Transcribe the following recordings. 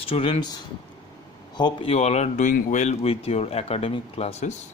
Students, hope you all are doing well with your academic classes.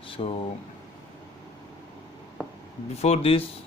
So before this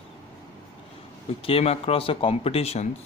we came across a competitions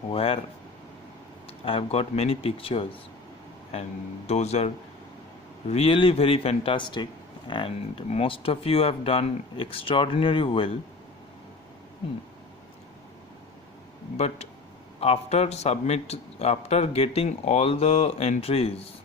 where I have got many pictures, and those are really very fantastic, and most of you have done extraordinarily well. But after getting all the entries,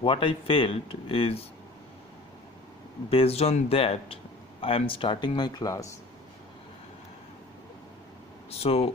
what I felt is, based on that I am starting my class. So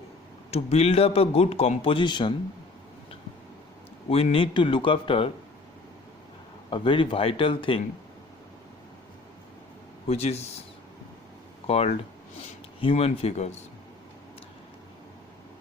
to build up a good composition, we need to look after a very vital thing, which is called human figures.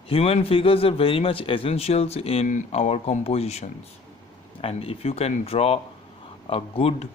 Human figures are very much essentials in our compositions, and if you can draw a good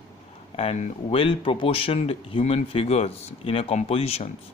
and well proportioned human figures in a compositions,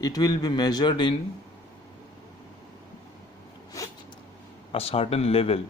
it will be measured in a certain level.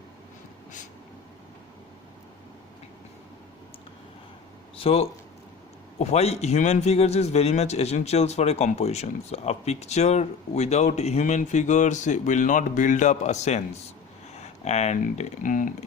So why human figures is very much essentials for a composition. So a picture without human figures will not build up a sense, and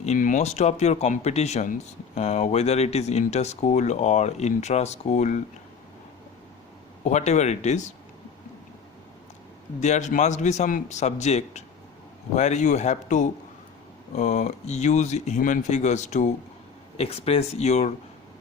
in most of your competitions, whether it is inter-school or intra-school, whatever it is, there must be some subject where you have to use human figures to express your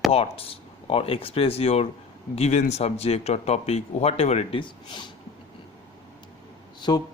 thoughts or express your given subject or topic, whatever it is. So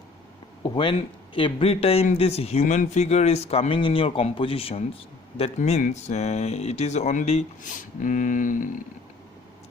when every time this human figure is coming in your compositions, that means it is only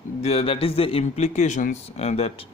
that is the implications that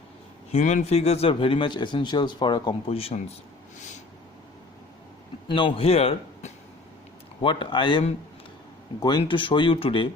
human figures are very much essentials for our compositions. Now here, what I am going to show you today,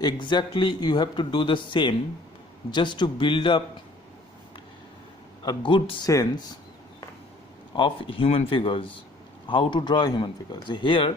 exactly you have to do the same just to build up a good sense of human figures, how to draw human figures. Here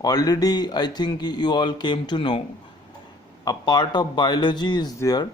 already I think you all came to know a part of biology is there,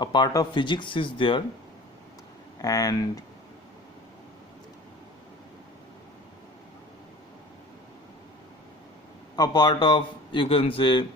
a part of physics is there, and a part of, you can say,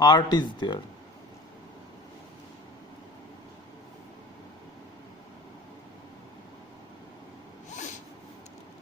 art is there.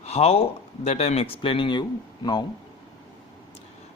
How that I am explaining you now.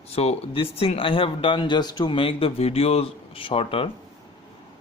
So this thing I have done just to make the videos shorter.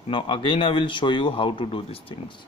Now again I will show you how to do these things.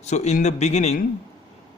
So in the beginning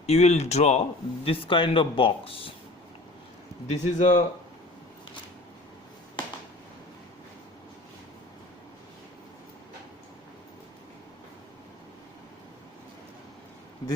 you will draw this kind of box. This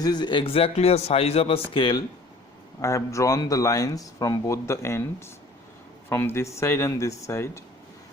is exactly a size of a scale. I have drawn the lines from both the ends, from this side and this side,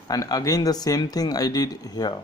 and again the same thing I did here,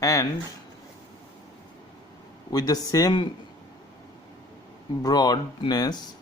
and with the same broadness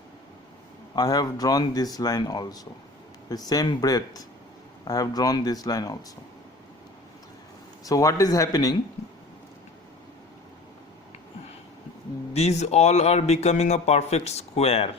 I have drawn this line also, the same breadth I have drawn this line also. So what is happening, these all are becoming a perfect square.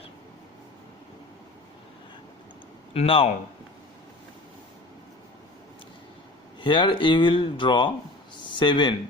Now here you will draw 7,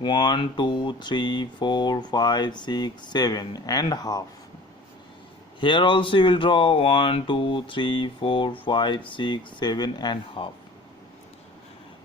1, 2, 3, 4, 5, 6, 7 and half. Here also you will draw 1, 2, 3, 4, 5, 6, 7 and half.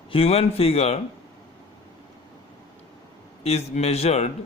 Human figure is measured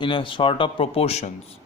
in a sort of proportions,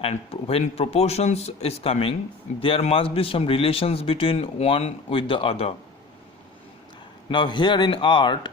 and when proportions is coming, there must be some relations between one with the other. Now here in art,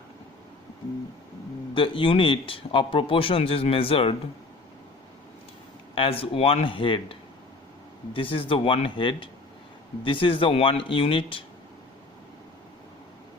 the unit of proportions is measured as one head. This is the one head, This is the 1 unit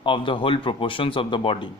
of the whole proportions of the body.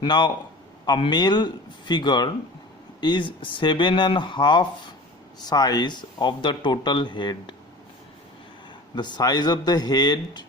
Now a male figure is 7.5 size of the total head. The size of the head,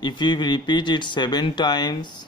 if you repeat it 7 times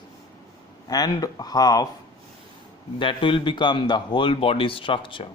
and half, that will become the whole body structure.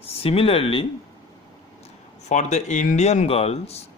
Similarly, for the Indian girls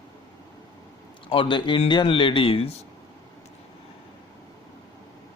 or the Indian ladies,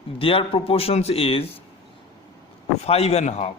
their proportions is 5.5.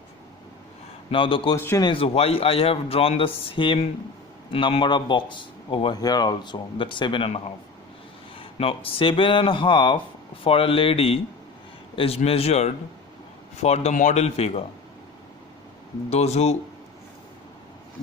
Now the question is why I have drawn the same number of box over here also, that 7.5. Now 7.5 for a lady is measured for the model figure, those who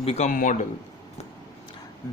become model.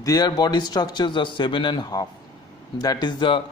Their body structures are 7.5. That is the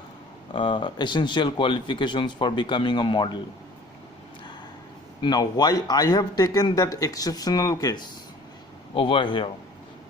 essential qualifications for becoming a model. Now why I have taken that exceptional case over here,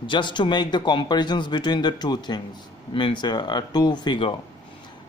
just to make the comparisons between the two things, means a two figure.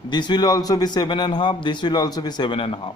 This will also be 7.5, this will also be 7.5.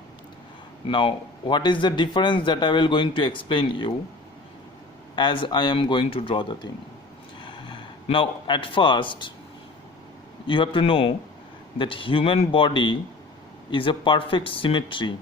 Now what is the difference, that I will going to explain you as I am going to draw the thing. Now at first you have to know that human body is a perfect symmetry.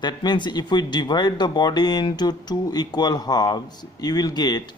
That means if we divide the body into two equal halves, you will get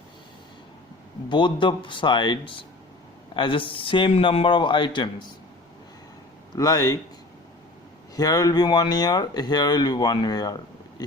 both the sides as the same number of items. Like here will be one ear, here will be one ear,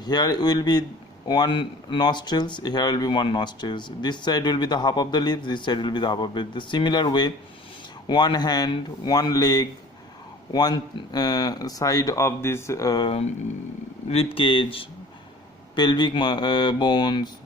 here will be one nostrils, here will be one nostrils, this side will be the half of the lips, this side will be the half of it. The similar way, one hand, one leg, one side of this rib cage, pelvic bones,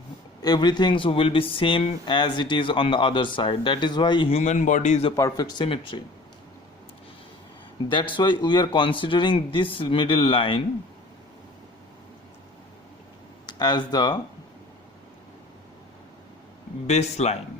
everything will be same as it is on the other side. That is why human body is a perfect symmetry. That's why we are considering this middle line as the baseline.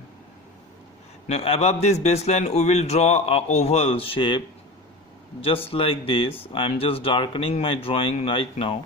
Now above this baseline we will draw an oval shape just like this. I am just darkening my drawing right now.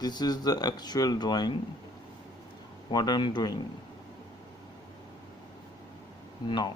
This is the actual drawing, what I am doing now.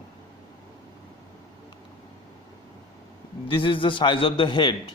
This is the size of the head.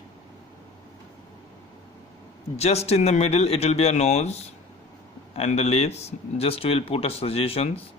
Just in the middle it will be a nose and the lips. Just we will put a suggestions.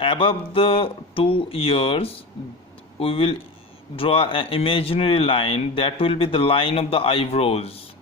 Above the two ears we will draw an imaginary line, that will be the line of the eyebrows,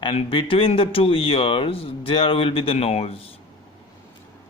and between the two ears there will be the nose.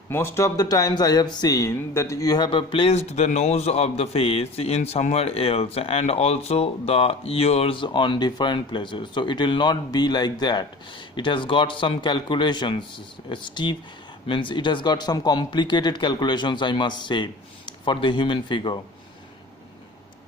Most of the times I have seen that you have placed the nose of the face in somewhere else and also the ears on different places. So it will not be like that. It has got some calculations. Steep means it has got some complicated calculations, I must say, for the human figure.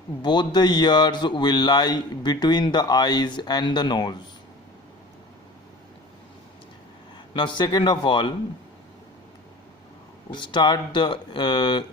Both the ears will lie between the eyes and the nose. Now second of all, start the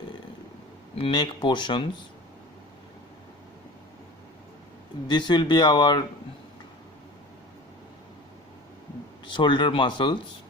neck portions. This will be our shoulder muscles.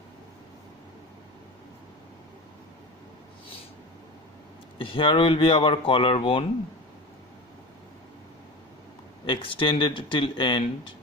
Here will be our collarbone, extended till end.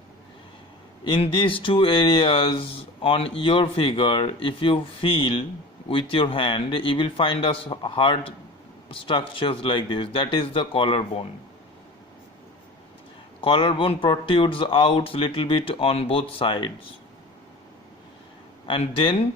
In these two areas on your figure, if you feel with your hand, you will find us hard structures like this. That is the collarbone. Collarbone protrudes out little bit on both sides, and then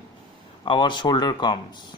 our shoulder comes.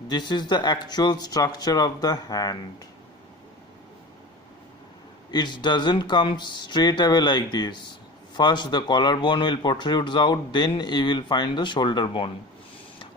This is the actual structure of the hand. It doesn't come straight away like this. First the collarbone will protrude out, then you will find the shoulder bone.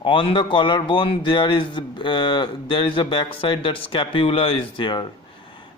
On the collarbone there is a back side, that scapula is there,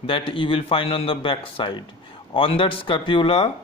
that you will find on the back side. On that scapula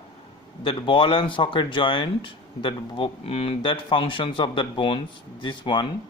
that ball and socket joint, that functions of that bones, this one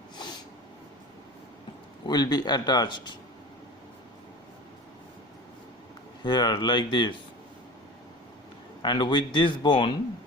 will be attached here like this, and with this bone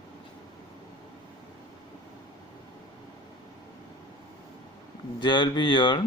there will be here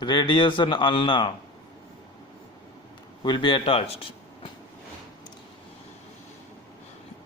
radius and ulna will be attached.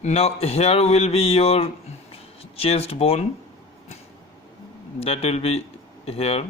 Now here will be your chest bone, that will be here,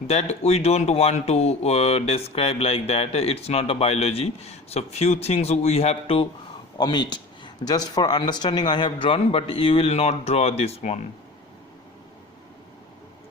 that we don't want to describe like that, it's not a biology, so few things we have to omit. Just for understanding I have drawn, but you will not draw this one.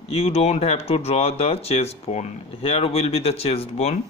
You don't have to draw the chest bone. Here will be the chest bone.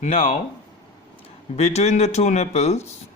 Now between the two nipples,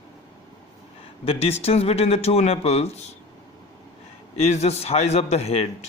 the distance between the two nipples is the size of the head.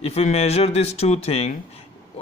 If we measure these two things,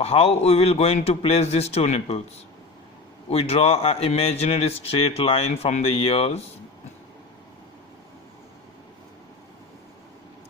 how we will going to place these two nipples? We draw an imaginary straight line from the ears.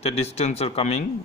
The distance are coming.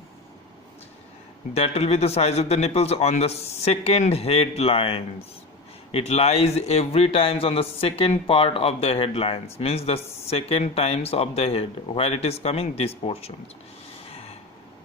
That will be the size of the nipples on the second head lines. It lies every times on the second part of the head lines, means the second times of the head, where it is coming, these portions.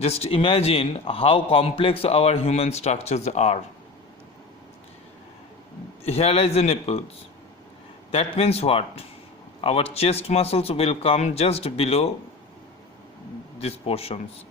Just imagine how complex our human structures are. Here lies the nipples. That means what? Our chest muscles will come just below these portions.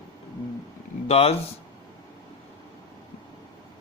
Thus,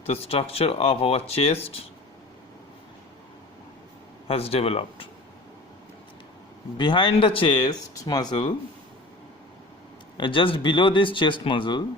the structure of our chest has developed. Behind the chest muscle, just below this chest muscle,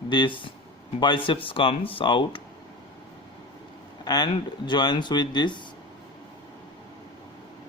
this biceps comes out and joins with this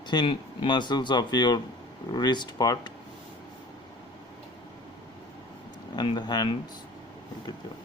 thin muscles of your wrist part, and the hands will be there.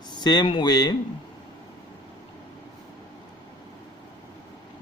Same way,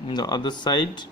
in the other side,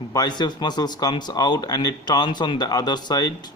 biceps muscles comes out and it turns on the other side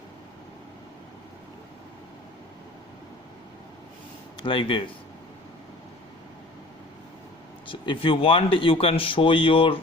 like this. So if you want, you can show your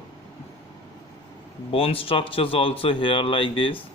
bone structures also here like this.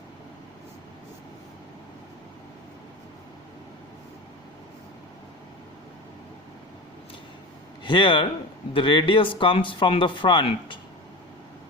Here the radius comes from the front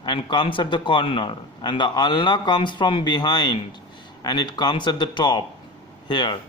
and comes at the corner, and the ulna comes from behind and it comes at the top here.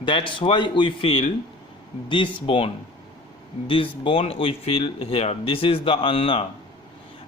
That's why we feel this bone we feel here. This is the ulna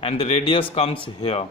and the radius comes here.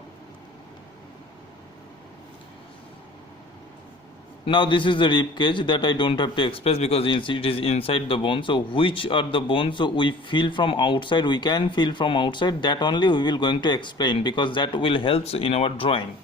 Now this is the rib cage that I don't have to express because it is inside the bone. So which are the bones we feel from outside, we can feel from outside, that only we will going to explain, because that will help in our drawing.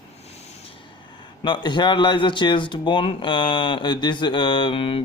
Now here lies the chest bone.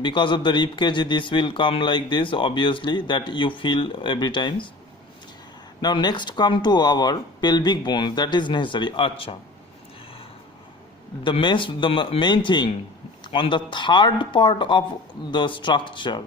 Because of the rib cage, this will come like this, obviously, that you feel every times. Now next come to our pelvic bones, that is necessary. Acha. The main thing, on the third part of the structure,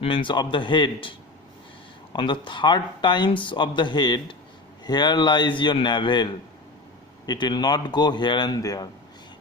means of the head, on the third times of the head, here lies your navel. It will not go here and there.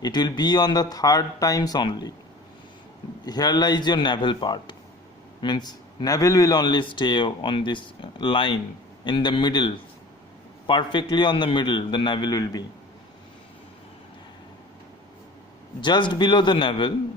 It will be on the third times only. Here lies your navel part. Means navel will only stay on this line in the middle. Perfectly on the middle the navel will be. Just below the navel,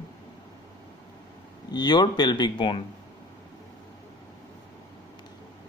your pelvic bone.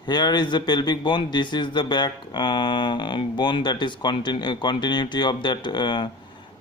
Here is the pelvic bone. This is the back bone, that is continuity of that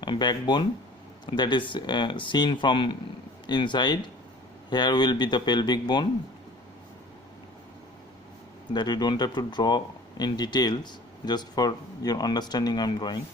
backbone, that is seen from inside. Here will be the pelvic bone, that you don't have to draw in details, just for your understanding I am drawing.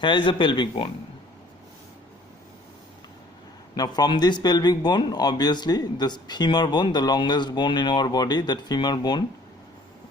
Here is the pelvic bone. Now from this pelvic bone, obviously this femur bone, the longest bone in our body, that femur bone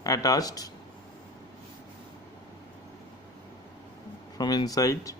attached from inside.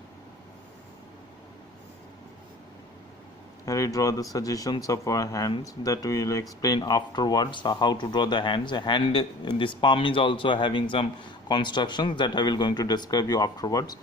Here we draw the suggestions of our hands that we will explain afterwards, how to draw the hands. A hand, this palm is also having some constructions that I will going to describe you afterwards.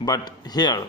But here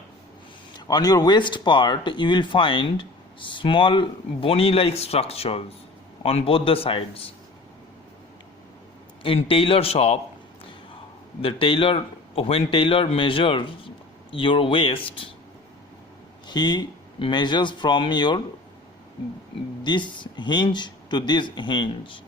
on your waist part you will find small bony like structures on both the sides. In tailor shop, the tailor, when tailor measures your waist, he measures from your this hinge to this hinge.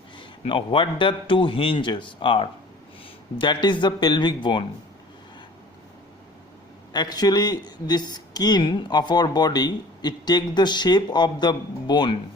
Now what that two hinges are, that is the pelvic bone. Actually the skin of our body, it takes the shape of the bone,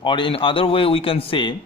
or in other way we can say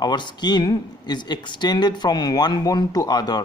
our skin is extended from one bone to other.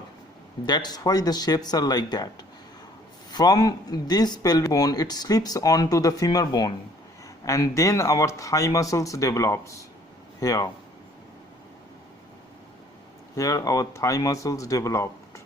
That's why the shapes are like that. From this pelvic bone it slips onto the femur bone, and then our thigh muscles develops. Here our thigh muscles developed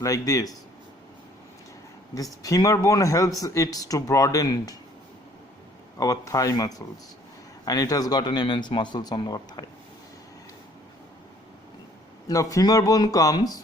like this. This femur bone helps it to broaden our thigh muscles, and it has got an immense muscles on our thigh. Now femur bone comes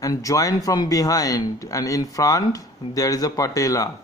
and join from behind, and in front there is a patella.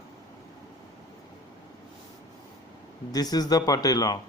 This is the patella.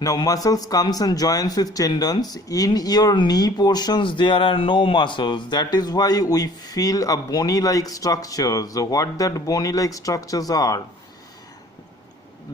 Now muscles comes and joins with tendons. In your knee portions there are no muscles. That is why we feel a bony like structures. What that bony like structures are?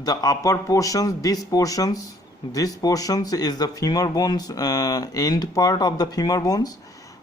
The upper portions, these portions is the femur bones, end part of the femur bones.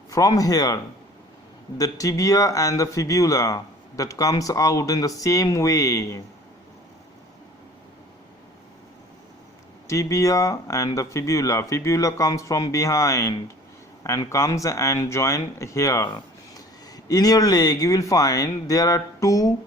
From here the tibia and the fibula that comes out in the same way. Tibia and the fibula comes from behind and comes and join here. In your leg you will find there are two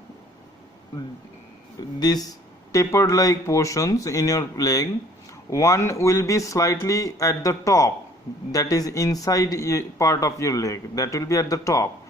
these tapered like portions in your leg. One will be slightly at the top, that is inside part of your leg, that will be at the top,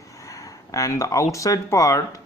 and the outside part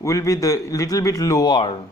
will be the little bit lower.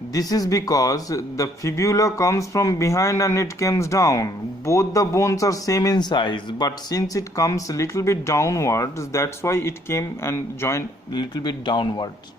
This is because the fibula comes from behind and it comes down. Both the bones are same in size, but since it comes a little bit downwards, that's why it came and joined little bit downwards.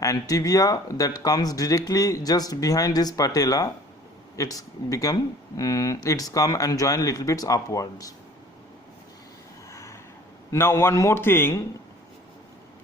And tibia that comes directly just behind this patella, it's come and join little bit upwards. Now one more thing,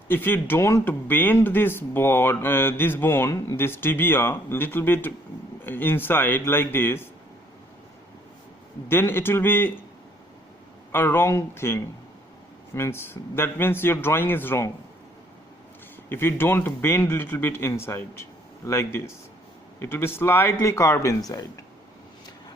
if you don't bend this bone, this tibia little bit inside like this, then it will be a wrong thing. That means your drawing is wrong. If you don't bend little bit inside like this, it will be slightly curved inside.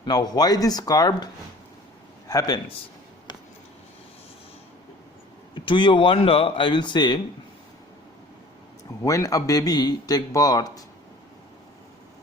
Now why this curved happens? To your wonder, I will say, when a baby take birth,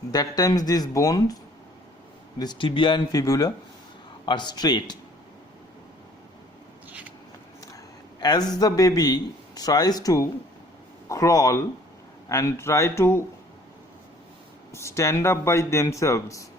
that times these bones, this tibia and fibula, are straight. As the baby tries to crawl and try to stand up by themselves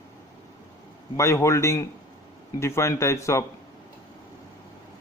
by holding different types of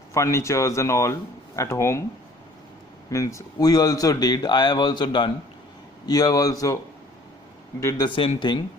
furnitures and all at home, we also did, I have also done, you have also did the same thing,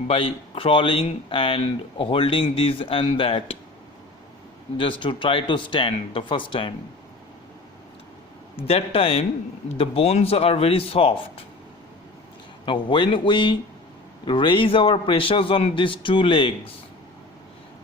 by crawling and holding this and that just to try to stand the first time. That time the bones are very soft. Now when we raise our pressures on these two legs,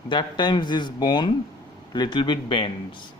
that time this bone little bit bends,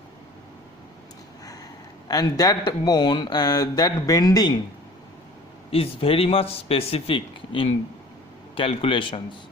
and that bone, that bending is very much specific in calculations.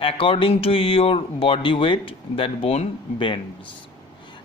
According to your body weight, that bone bends,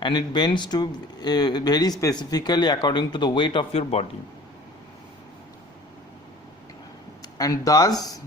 and it bends to very specifically according to the weight of your body, and thus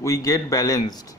we get balanced.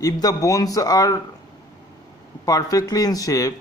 If the bones are perfectly in shape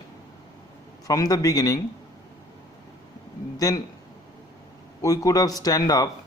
from the beginning, then we could have stand up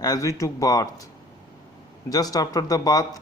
as we took bath. Just after the bath,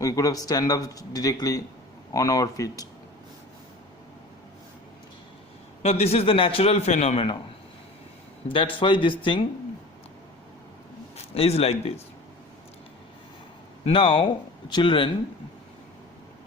we could have stand up directly on our feet. Now this is the natural phenomena. That's why this thing is like this. Now children,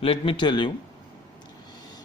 let me tell you,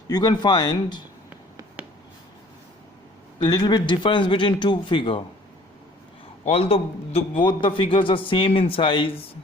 you can find a little bit difference between two figures. Although both the figures are same in size,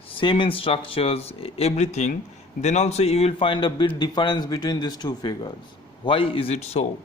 same in structures, everything, then also you will find a bit difference between these two figures. Why is it so?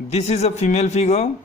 This is a female figure,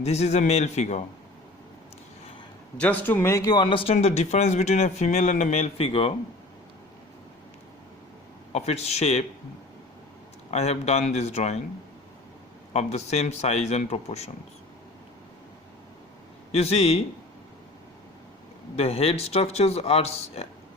this is a male figure. Just to make you understand the difference between a female and a male figure of its shape, I have done this drawing of the same size and proportions. You see, the head structures are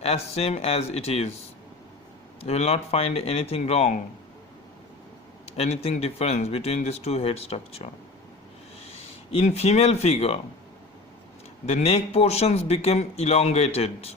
as same as it is. You will not find anything wrong, anything difference between these two head structure. In female figure, the neck portions become elongated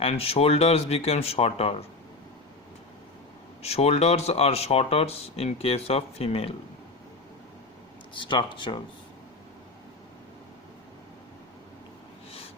and shoulders become shorter. Shoulders are shorter in case of female structures.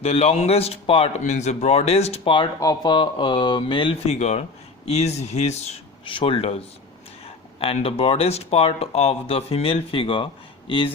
The longest part, means the broadest part of a male figure is his shoulders, and the broadest part of the female figure is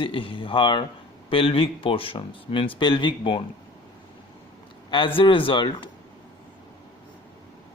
her pelvic portions, means pelvic bone. As a result,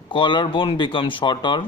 collarbone becomes shorter.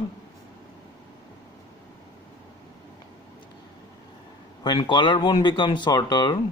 When collarbone becomes shorter,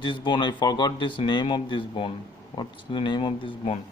this bone, I forgot this name of this bone. What's the name of this bone?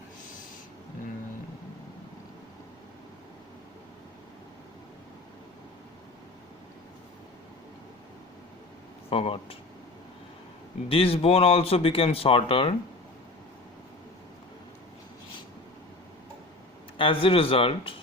Forgot. This bone also became shorter. As a result,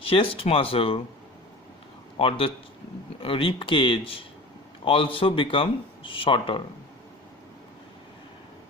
chest muscle or the rib cage also become shorter.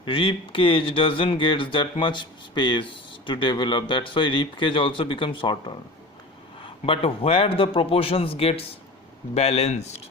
Rib cage doesn't get that much space to develop. That's why rib cage also becomes shorter. But where the proportions gets balanced,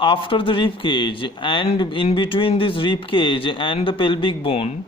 after the rib cage and in between this rib cage and the pelvic bone,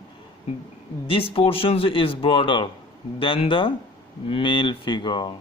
this portion is broader than the male figure.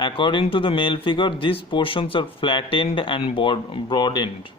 According to the male figure, these portions are flattened and broadened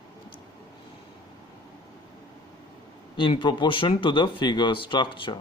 in proportion to the figure structure.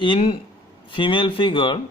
In female figure,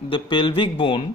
the pelvic bone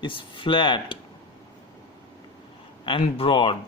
is flat and broad.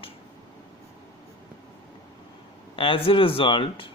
As a result,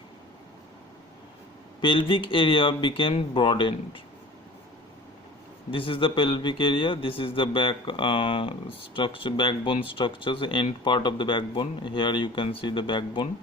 pelvic area became broadened. This is the pelvic area, this is the back structure, backbone structures, end part of the backbone. Here you can see the backbone.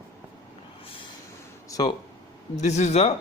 So this is the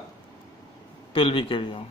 pelvic area.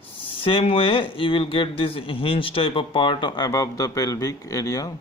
Same way you will get this hinge type of part above the pelvic area,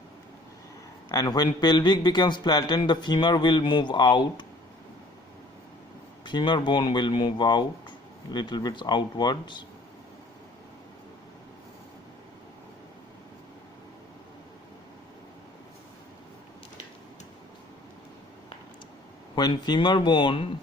and when pelvic becomes flattened, the femur will move out, femur bone will move out little bit outwards. When femur bone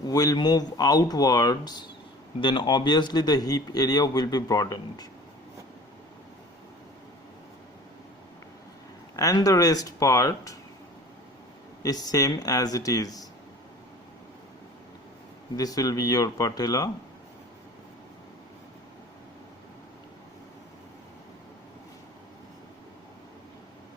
will move outwards, then obviously the hip area will be broadened, and the rest part is same as it is. This will be your patella.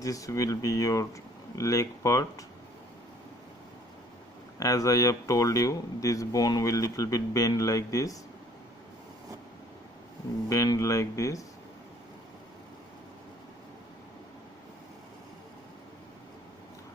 This will be your leg part. As I have told you, this bone will little bit bend like this. Bend like this.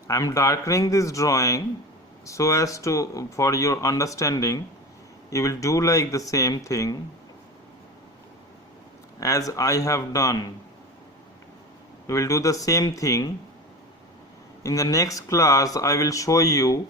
I am darkening this drawing so as to, for your understanding, you will do like the same thing as I have done. You will do the same thing. In the next class, I will show you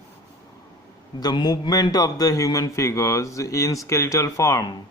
the movement of the human figures in skeletal form.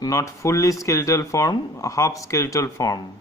Not fully skeletal form, half skeletal form.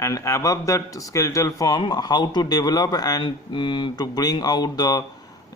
And above that skeletal form, how to develop and to bring out the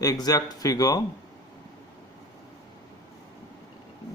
exact figure,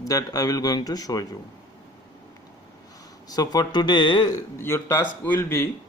that I will going to show you. So for today, your task will be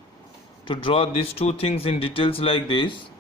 to draw these two things in details like this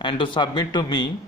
and to submit to me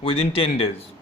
within 10 days.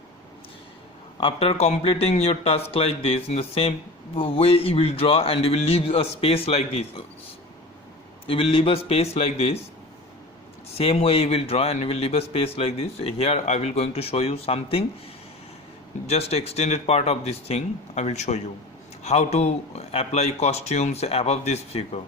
After completing your task like this, in the same way you will draw and you will leave a space like this. You will leave a space like this. Same way you will draw and you will leave a space like this. Here I will going to show you something, just extended part of this thing. I will show you how to apply costumes above this figure.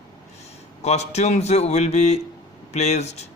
Costumes will be placed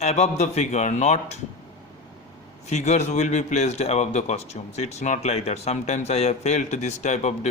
above the figure, not figures will be placed above the costumes. It's not like that. Sometimes I have felt this type of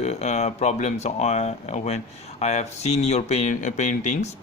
problems when I have seen your paintings.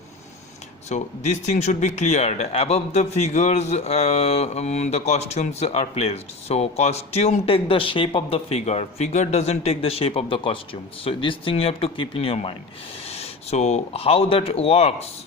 So this thing should be cleared. Above the figures, the costumes are placed. So costume take the shape of the figure. Figure doesn't take the shape of the costume. So this thing you have to keep in your mind. So how that works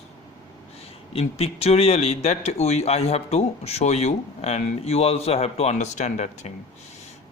in pictorially, that I have to show you, and you also have to understand that thing.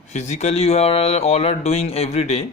Physically you are all are doing every day,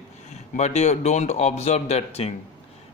but you don't observe that thing.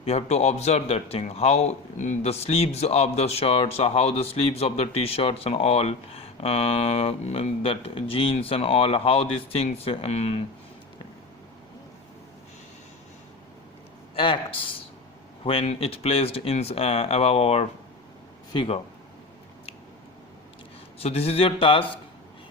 You have to observe that thing, how the sleeves of the shirts, or how the sleeves of the t-shirts and all, that jeans and all, how these things acts when it placed in above our figure. So this is your task.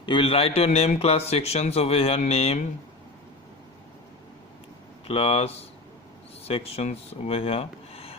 You will write your name, class, sections over here. Name, class, sections over here,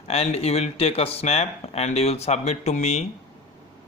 and you will take a snap and you will submit to me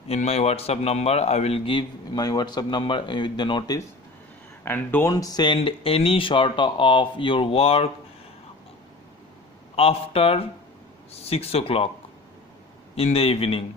in my WhatsApp number. I will give my WhatsApp number with the notice. And don't send any sort of your work after 6 o'clock in the evening.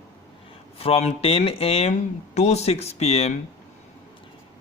From 10 a.m. to 6 p.m.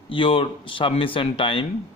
your submission time.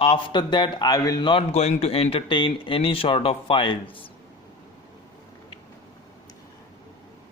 After that, I will not going to entertain any sort of files.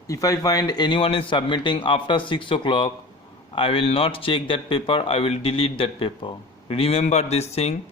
If I find anyone is submitting after 6 o'clock, I will not check that paper. I will delete that paper. Remember this thing.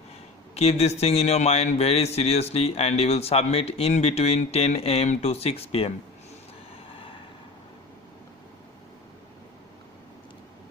Keep this thing in your mind very seriously, and you will submit in between 10 a.m. to 6 p.m.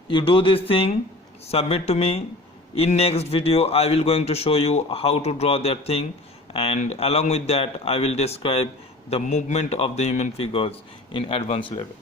You do this thing, submit to me. In next video, I will going to show you how to draw that thing, and along with that, I will describe the movement of the human figures in advanced level.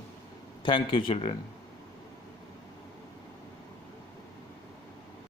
Thank you, children.